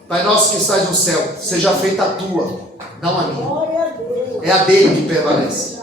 Pai nosso que estás no céu, seja feita a tua, não a minha. É a dele que prevalece.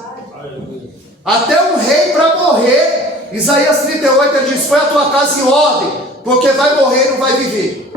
Até um rei para morrer, Isaías 38, ele diz: põe a tua casa em ordem, porque vai morrer e não vai viver.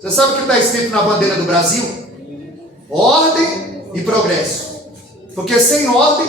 Você sabe o que está escrito na bandeira do Brasil? Ordem e progresso. Porque sem ordem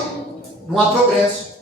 não há progresso.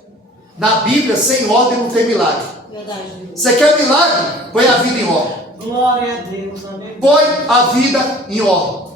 Na Bíblia, sem ordem não tem milagre. Verdade. Você quer milagre? Põe a vida em ordem. Glória a Deus. Aleluia. Põe a vida em ordem.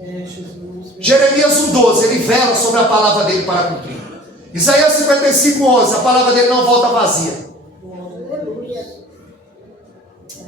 É, Jesus. Jeremias 1,12, ele vela sobre a palavra dele para cumprir. Isaías 55,11, a palavra dele não volta vazia.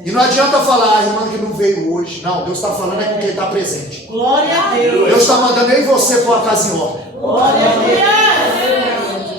E não adianta falar: a irmã que não veio hoje. Não, Deus está falando é com quem está presente. Glória a Deus. Deus está mandando eu e você pôr a casa em ordem. Glória a Deus.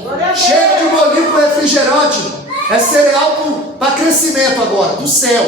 Glória a Deus. Chega de bolinho com refrigerante. É cereal para crescimento agora, do céu.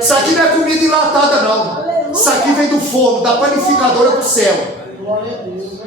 Isso aqui não é comida enlatada, não. Isso aqui vem do forno, da panificadora do céu. Glória a Deus.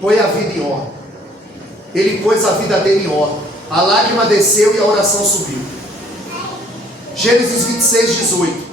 Põe a vida em ordem. Ele pôs a vida dele em ordem. A lágrima desceu e a oração subiu. Gênesis 26:18.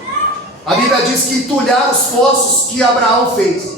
A Bíblia diz que entulharam os poços que Abraão fez.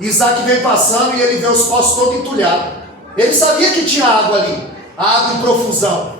Isaac veio passando e ele vê os poços todos entulhados. Ele sabia que tinha água ali, água em profusão.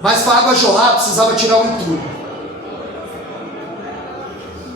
Mas para a água jorrar precisava tirar o entulho.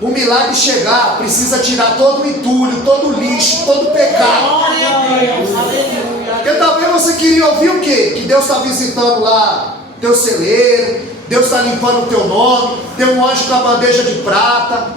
O milagre chegar, precisa tirar todo o entulho, todo o lixo, todo o pecado. Glória a Deus. Aleluia. Porque talvez você queria ouvir o quê? Que Deus está visitando lá teu celeiro, Deus está limpando o teu nome, tem um anjo com a bandeja de prata.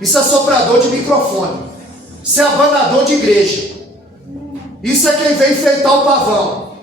Isso é soprador de microfone. Isso é abanador de igreja. Isso é quem vem enfeitar o pavão.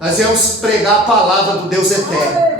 Nós viemos pregar a palavra do Deus eterno.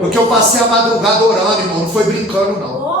Porque eu passei a madrugada orando, irmão. Não foi brincando, não.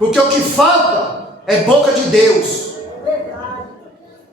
Porque o que falta é boca de Deus.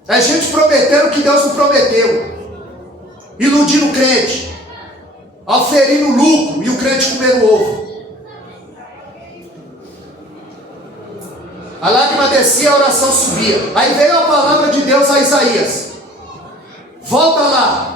É gente prometendo o que Deus não prometeu. Iludindo o crente. Oferindo lucro e o crente comendo ovo. A lágrima descia, a oração subia. Aí veio a palavra de Deus a Isaías. Volta lá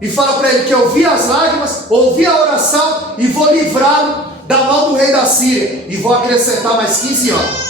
e fala para ele que eu vi as lágrimas, ouvi a oração e vou livrá-lo da mão do rei da Síria. E vou acrescentar mais 15 anos.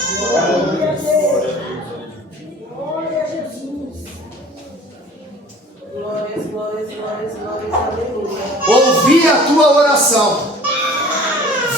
Glórias, glórias, glórias, glórias, aleluia. Ouvi a tua oração,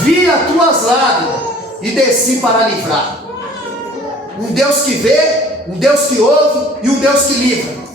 vi as tuas lágrimas e desci para livrar. Um Deus que vê, um Deus que ouve e um Deus que livra.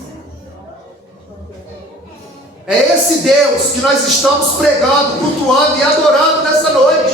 É esse Deus que nós estamos pregando, cultuando e adorando nessa noite.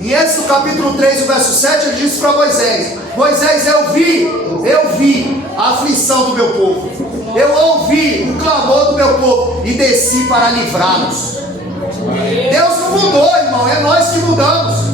Em Êxodo capítulo 3, o verso 7, ele disse para Moisés: Moisés, eu vi a aflição do meu povo, eu ouvi o clamor do meu povo e desci para livrá-los. Deus não mudou, irmão, é nós que mudamos.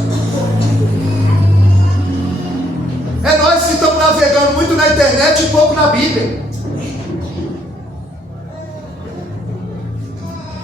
É nós que estamos navegando muito na internet e pouco na Bíblia.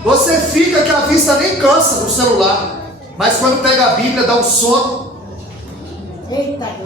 Você fica que a vista nem cansa no celular, mas quando pega a Bíblia dá um sono.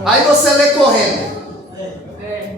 Aí você lê correndo.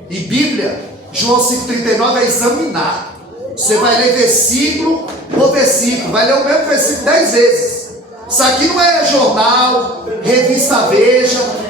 E Bíblia, João 5,39 é examinar. Você vai ler versículo por versículo, vai ler o mesmo versículo 10 vezes. Isso aqui não é jornal, revista Veja.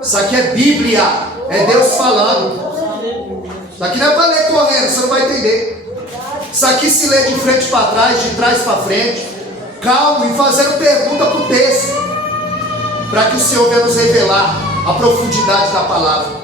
Isso aqui é Bíblia, é Deus falando. Isso aqui não é para ler correndo, você não vai entender. Isso aqui se lê de frente para trás, de trás para frente, calmo e fazendo pergunta para o texto, para que o Senhor venha nos revelar a profundidade da palavra.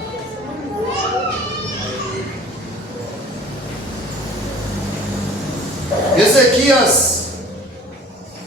Ezequias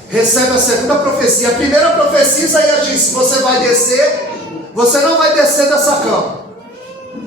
recebe a segunda profecia. A primeira profecia, Isaías disse: você vai descer, você não vai descer dessa cama.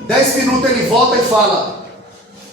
10 minutos ele volta e fala: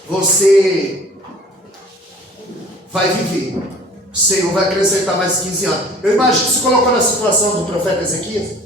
você vai viver, o Senhor vai acrescentar mais 15 anos. Eu imagino, se colocou na situação do profeta Ezequias,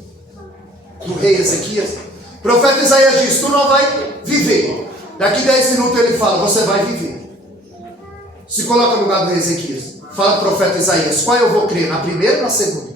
do rei Ezequias. O profeta Isaías diz: tu não vai viver. Daqui 10 minutos ele fala: você vai viver. Se coloca no lugar do rei Ezequias. Fala o profeta Isaías: qual eu vou crer, na primeira ou na segunda?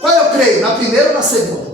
Qual eu creio, na primeira ou na segunda?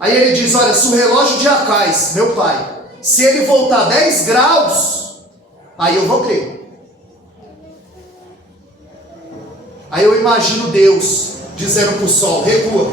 Aí ele diz: olha, se o relógio de Acais, meu pai, se ele voltar 10 graus, aí eu vou crer. Aí eu imagino Deus dizendo para o sol: recua.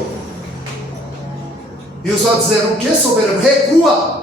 E o sol dizendo: o que, soberano? Recua.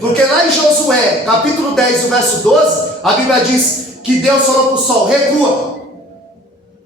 Porque lá em Josué, capítulo 10, o verso 12, a Bíblia diz que Deus falou para o sol: recua.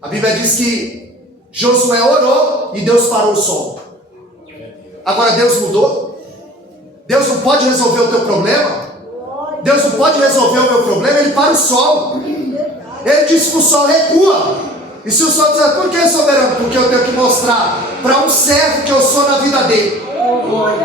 A Bíblia diz que Josué orou e Deus parou o sol. Agora Deus mudou? Deus não pode resolver o teu problema? Deus não pode resolver o meu problema? Ele para o sol. Ele disse para o sol: recua. E se o sol dizer: por que, soberano? Porque eu tenho que mostrar para um servo que eu sou na vida dele.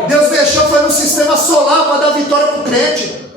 Deus mexeu, foi no sistema solar para dar vitória para o crente.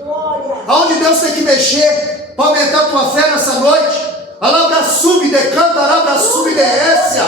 Aonde Deus tem que mexer para aumentar a tua fé nessa noite? Alabra sub de cantarabra sub de écia.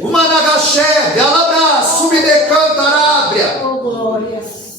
Uma nagaché, alabra sub de cantarabra.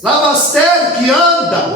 Lavaster que anda.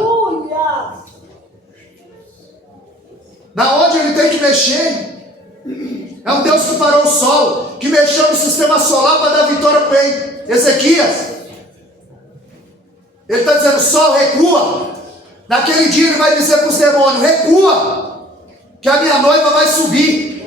Na onde ele tem que mexer? É um Deus que parou o sol, que mexeu no sistema solar para dar vitória para ele. Ezequias, ele está dizendo: sol, recua. Naquele dia ele vai dizer para os demônios: recua, que a minha noiva vai subir.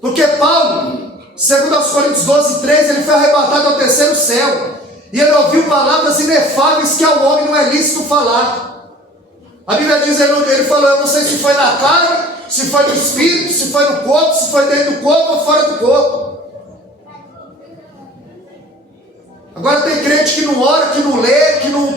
Porque Paulo, segundo aos Coríntios 12, 13, ele foi arrebatado ao terceiro céu, e ele ouviu palavras inefáveis que ao homem não é lícito falar. A Bíblia diz, ele falou: eu não sei se foi na carne, se foi no espírito, se foi no corpo, se foi dentro do corpo ou fora do corpo. Agora tem crente que não ora, que não lê, que não...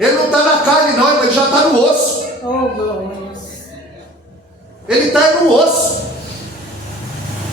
Ele não está na carne não, ele já está no osso. Ele está no osso.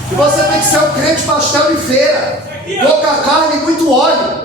E você tem que ser um crente pastel de feira. Pouca carne e muito óleo.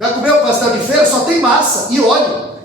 Vai comer o pastel de feira? Só tem massa e óleo.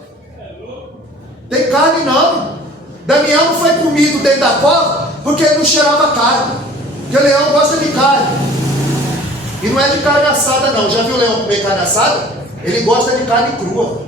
Tem carne não. Damião não foi comido dentro da cova Porque ele não cheirava carne. Porque o leão gosta de carne. E não é de carne assada não. Já viu o leão comer carne assada? Ele gosta de carne crua.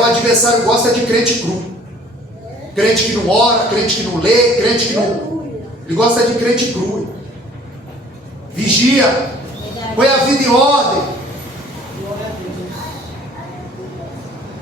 O adversário gosta de crente cru. Crente que não ora, crente que não lê, crente que não... Ele gosta de crente cru. Vigia. Põe a vida em ordem.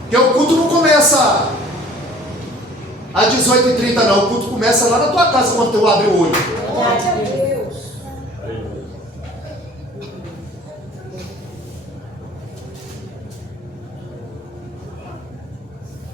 Porque o culto não começa às 18h30 não. O culto começa lá na tua casa quando tu abre o olho.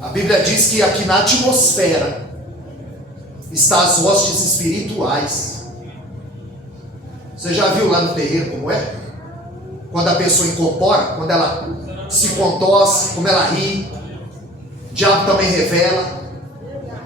A Bíblia diz que aqui na atmosfera está as hostes espirituais. Você já viu lá no terreiro como é? Quando a pessoa incorpora, quando ela se contorce, como ela ri, o diabo também revela,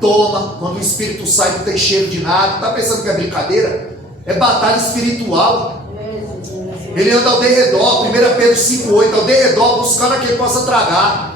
toma, quando o espírito sai não tem cheiro de nada. Está pensando que é brincadeira? É batalha espiritual. Ele anda ao derredor, 1 Pedro 5,8, ao derredor, buscando a quem possa tragar.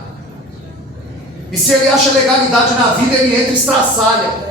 E se ele acha legalidade na vida, ele entra e estraçalha.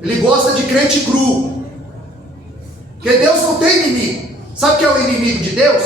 Ele gosta de crente cru. Porque Deus não tem inimigo. Sabe o que é o inimigo de Deus?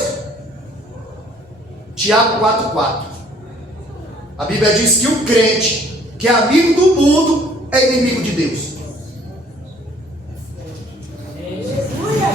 Tiago 4,4. A Bíblia diz que o crente que é amigo do mundo é inimigo de Deus.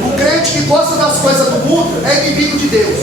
O crente que gosta das coisas do mundo é inimigo de Deus.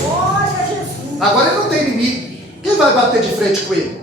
Agora ele não tem inimigo. Quem vai bater de frente com ele?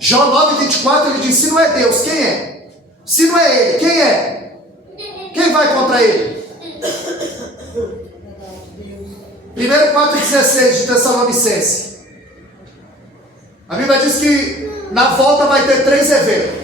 João 9,24 ele diz: se não é Deus, quem é? Se não é ele, quem é? Quem vai contra ele? 1 4,16 de Tessalonicenses. A Bíblia diz que na volta vai ter 3 eventos: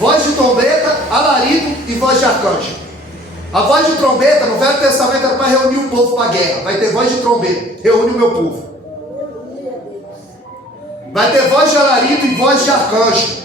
voz de trombeta, alarido e voz de arcanjo. A voz de trombeta no Velho Testamento era para reunir o povo para a guerra. Vai ter voz de trombeta, reúne o meu povo. Vai ter voz de alarido e voz de arcanjo.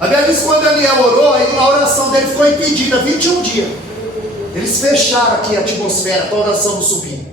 A Bíblia diz que quando Daniel orou, a oração dele ficou impedida 21 dias. Eles fecharam aqui a atmosfera para a oração não subir.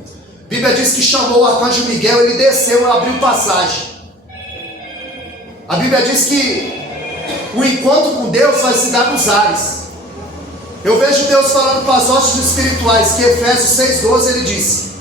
A Bíblia diz que chamou o arcanjo Miguel, ele desceu e abriu passagem. A Bíblia diz que o encontro com Deus vai se dar nos ares. Eu vejo Deus falando para as hostes espirituais, que Efésios 6,12 ele disse: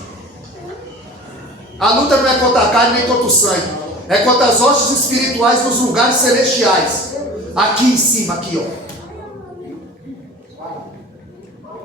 a luta não é contra a carne nem contra o sangue, é contra as hostes espirituais nos lugares celestiais. Aqui em cima, aqui ó.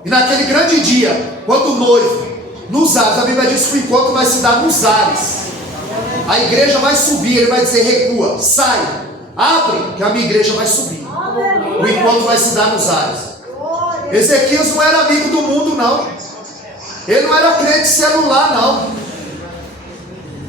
E naquele grande dia, quando o noivo, nos ares, a Bíblia diz que o encontro vai se dar nos ares. A igreja vai subir, ele vai dizer: recua, sai, abre, que a minha igreja vai subir. O encontro vai se dar nos ares. Ezequias não era amigo do mundo não. Ele não era crente celular não.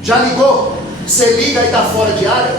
Já ligou? Você liga e está fora de área.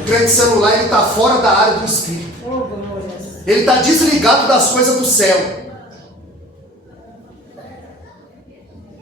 O crente celular, ele está fora da área do espírito. Ele está desligado das coisas do céu.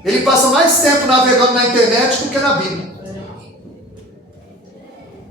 Ele passa mais tempo navegando na internet do que na Bíblia.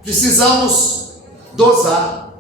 Precisamos dosar.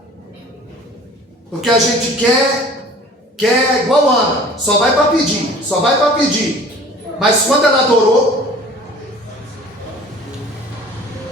Porque a gente quer igual Ana, só vai para pedir, só vai para pedir. Mas quando ela adorou,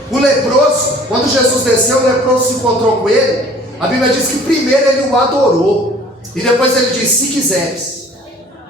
o leproso, quando Jesus desceu, o leproso se encontrou com ele. A Bíblia diz que primeiro ele o adorou, e depois ele disse: se quiseres.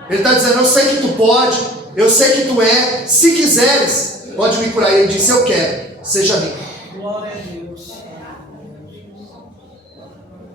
Ele está dizendo: eu sei que tu pode, eu sei que tu é, se quiseres, pode me curar. Ele disse: eu quero, seja meu. Glória a Deus.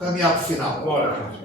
Caminhar para o final. Glória a Deus.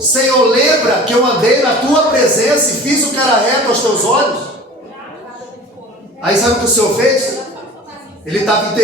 Senhor, lembra que eu andei na tua presença e fiz o que era reto aos teus olhos? Aí sabe o que o Senhor fez? Ele estava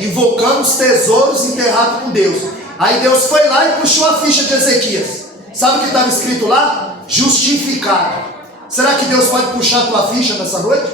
invocando os tesouros enterrados com Deus. Aí Deus foi lá e puxou a ficha de Ezequias. Sabe o que estava escrito lá? Justificado. Será que Deus pode puxar a tua ficha nessa noite?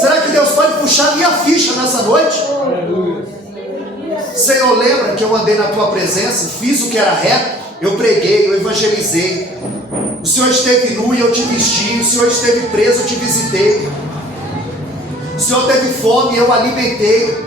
Será que Deus pode puxar a minha ficha nessa noite? Senhor, lembra que eu andei na tua presença, fiz o que era reto, eu preguei, eu evangelizei. O Senhor esteve nu e eu te vesti. O Senhor esteve preso, eu te visitei. O Senhor teve fome e eu alimentei.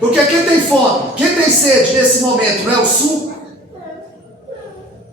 Porque quem tem fome, quem tem sede nesse momento, não é o sul?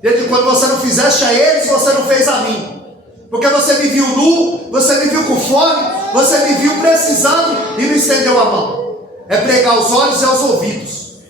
Desde quando você não fizeste a eles, você não fez a mim. Porque você me viu nu, você me viu com fome, Você me viu precisando e não estendeu a mão. É pregar os olhos e aos ouvidos.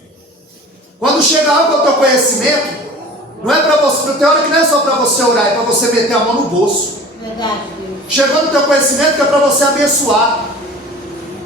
Quando chega algo ao teu conhecimento, não é para você, tem hora que não é só para você orar, é para você meter a mão no bolso. Verdade, Deus. Chegou no teu conhecimento que é para você abençoar.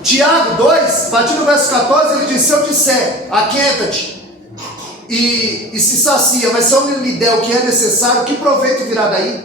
Tiago 2, a partir do verso 14, ele diz: se eu disser, aquenta-te e se sacia, mas se eu não lhe der o que é necessário, que proveito virá daí?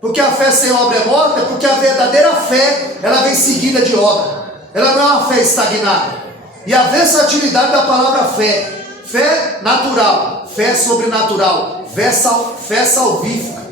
Porque a fé sem obra é morta, porque a verdadeira fé, ela vem seguida de obra. Ela não é uma fé estagnada. E a versatilidade da palavra fé, fé natural, fé sobrenatural, fé salvífica,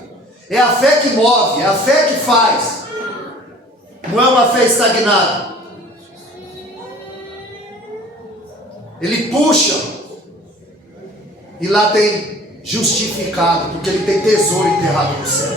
é a fé que move, é a fé que faz, não é uma fé estagnada. Ele puxa, e lá tem justificado, porque ele tem tesouro enterrado no céu.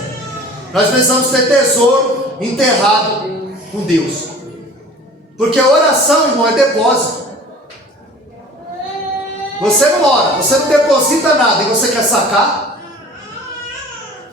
Nós precisamos ter tesouro enterrado com Deus, porque a oração, irmão, é depósito. Você não ora, você não deposita nada e você quer sacar.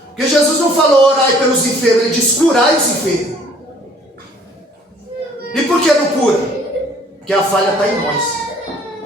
Porque Jesus não falou orai pelos enfermos, ele diz curai os enfermos. E por que não cura? Porque a falha está em nós.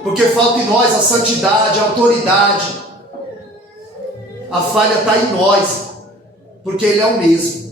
Porque falta em nós a santidade, a autoridade. A falha está em nós, porque ele é o mesmo.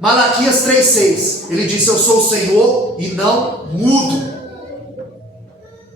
Malaquias 3,6, ele disse: eu sou o Senhor e não mudo.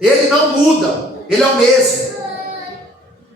Ele não muda, ele é o mesmo.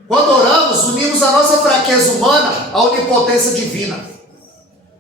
Quando oramos, unimos a nossa fraqueza humana à onipotência divina.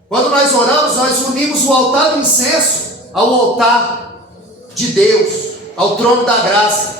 Quando nós oramos, nós unimos o altar do incenso ao altar de Deus, ao trono da graça.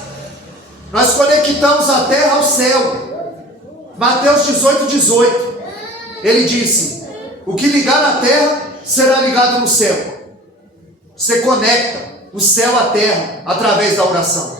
Nós conectamos a terra ao céu. Mateus 18:18, ele disse: o que ligar na terra será ligado no céu. Você conecta o céu à terra através da oração.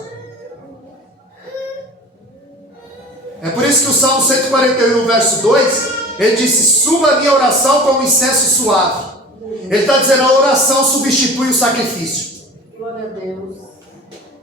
É por isso que o Salmo 141, verso 2, ele disse: suba a minha oração como incenso suave. Ele está dizendo: a oração substitui o sacrifício. Glória a Deus.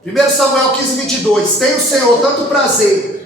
1 Samuel 15:22, tem o Senhor tanto prazer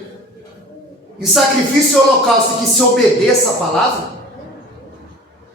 em sacrifício e holocausto que se obedeça a palavra.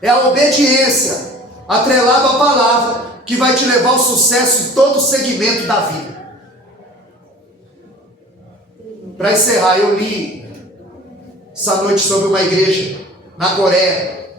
É a obediência atrelada à palavra que vai te levar ao sucesso em todo o segmento da vida. Para encerrar, eu li essa noite sobre uma igreja na Coreia.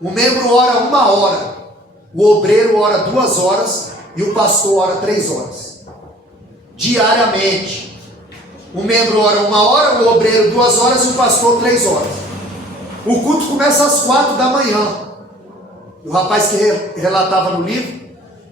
O membro ora 1 hora, o obreiro ora 2 horas e o pastor ora 3 horas. Diariamente. O membro ora 1 hora, o obreiro 2 horas e o pastor 3 horas. O culto começa às 4 da manhã. O rapaz que relatava no livro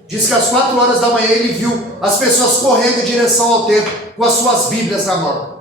diz que às 4 horas da manhã ele viu as pessoas correndo em direção ao templo com as suas Bíblias na mão.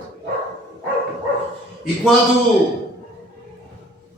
E quando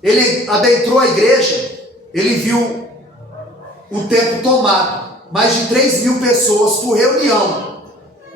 ele adentrou a igreja, ele viu o templo tomado. Mais de 3.000 pessoas por reunião.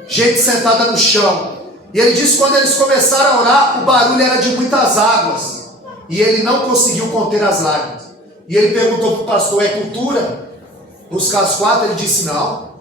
Gente sentada no chão. E ele disse que quando eles começaram a orar, o barulho era de muitas águas. E ele não conseguiu conter as lágrimas. E ele perguntou para o pastor: é cultura buscar as 4? Ele disse: não.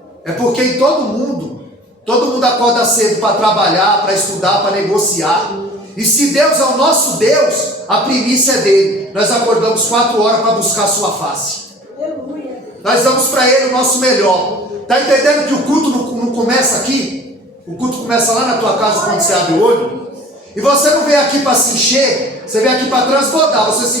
É porque em todo mundo acorda cedo para trabalhar, para estudar, para negociar. E se Deus é o nosso Deus, a primícia é dele. Nós acordamos 4 horas para buscar a sua face. Aleluia. Nós damos para ele o nosso melhor. Está entendendo que o culto não começa aqui? O culto começa lá na tua casa quando você abre o olho. E você não vem aqui para se encher, você vem aqui para transbordar. Você se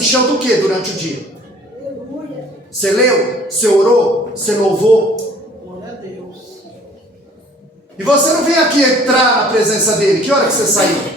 encheu do que durante o dia? Aleluia. Você leu? Você orou? Você louvou? Glória a Deus. E você não vem aqui entrar na presença dele. Que hora que você saiu?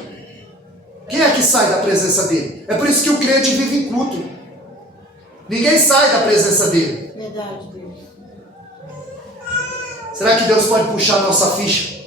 Quem é que sai da presença dele? É por isso que o crente vive em culto. Ninguém sai da presença dele. Verdade, Deus. Será que Deus pode puxar a nossa ficha?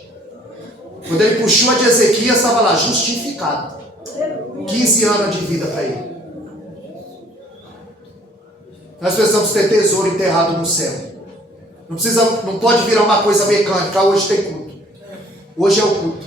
Quando ele puxou a de Ezequias, estava lá, justificado. 15 anos de vida para ele. Nós precisamos ter tesouro enterrado no céu. Não pode virar uma coisa mecânica. Hoje tem culto. Hoje é o culto.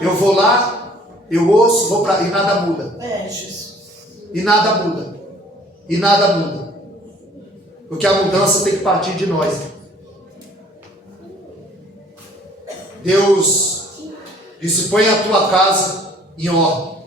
Eu vou lá, eu ouço, vou para... E nada muda. É, Jesus. E nada muda. E nada muda. Porque a mudança tem que partir de nós. Deus disse: põe a tua casa em ordem.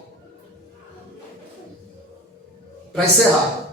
Para encerrar,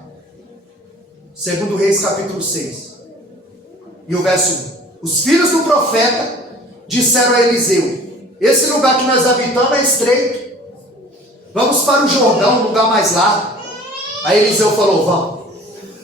2 Reis capítulo 6. E o verso 1. Os filhos do profeta disseram a Eliseu: esse lugar que nós habitamos é estreito. Vamos para o Jordão, um lugar mais largo. Aí Eliseu falou: vamos.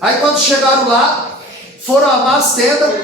Aí quando chegaram lá, foram armar as tendas,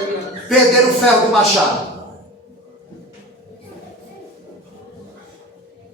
perderam o ferro do machado.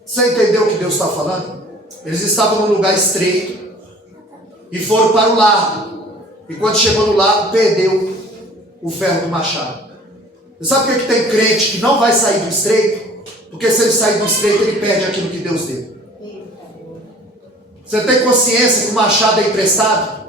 Você entendeu o que Deus está falando? Eles estavam num lugar estreito e foram para o largo. E quando chegou no largo, perdeu o ferro do machado. Você sabe por que tem crente que não vai sair do estreito? Porque se ele sair do estreito, ele perde aquilo que Deus deu. Você tem consciência que o machado é emprestado?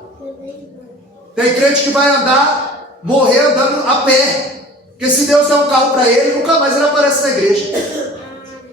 Tem crente que vai andar, morrer andando a pé. Porque se Deus der um carro para ele, nunca mais ele aparece na igreja.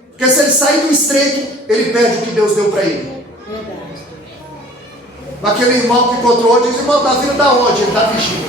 Porque se ele sair do estreito, ele perde o que Deus deu para ele. Aquele irmão que encontrou hoje, diz: irmão, está vindo da onde? Ele está vigindo.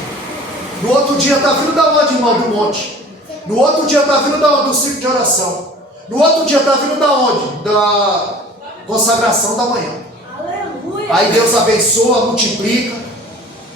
No outro dia está vindo da onde, irmão? Do monte. No outro dia está vindo da onde? Do ciclo de oração. No outro dia está vindo da onde? Da consagração da manhã. Aleluia. Aí Deus abençoa, multiplica.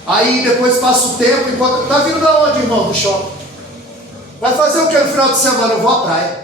Aí depois passa o tempo, enquanto está vindo da onde, irmão? Do shopping. Vai fazer o que no final de semana? Eu vou à praia.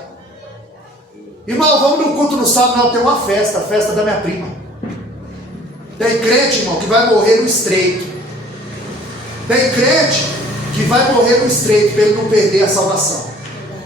Irmão, vamos no culto no sábado? Não, tem uma festa, a festa da minha prima. Tem crente, irmão, que vai morrer no estreito. Tem crente que vai morrer no estreito para ele não perder a salvação,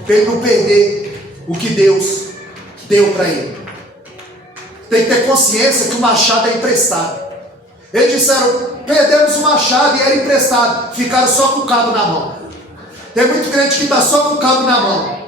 para ele não perder o que Deus deu para ele. Tem que ter consciência que o machado é emprestado. Eles disseram: perdemos o machado e era emprestado. Ficaram só com o cabo na mão. Tem muito crente que está só com o cabo na mão.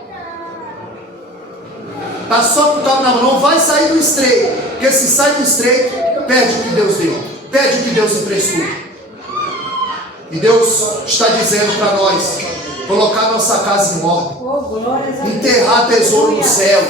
Está só com o cabo na mão. Não vai sair do estreito. Porque se sai do estreito, perde o que Deus deu. Perde o que Deus emprestou. E Deus está dizendo para nós: colocar nossa casa em ordem. Oh, glórias a Deus. Enterrar tesouro no céu.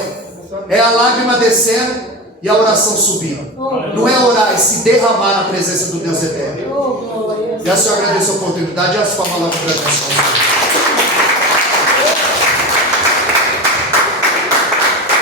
É a lágrima descendo e a oração subindo. Não é orar, é se derramar na presença do Deus eterno. Oh, glórias. E a senhora agradece a oportunidade e as palmas lá para a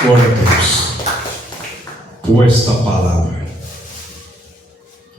Glória a Deus por esta palavra.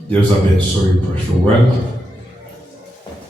Deus abençoe o pastor Wellington,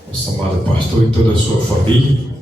nosso amado pastor e toda a sua família.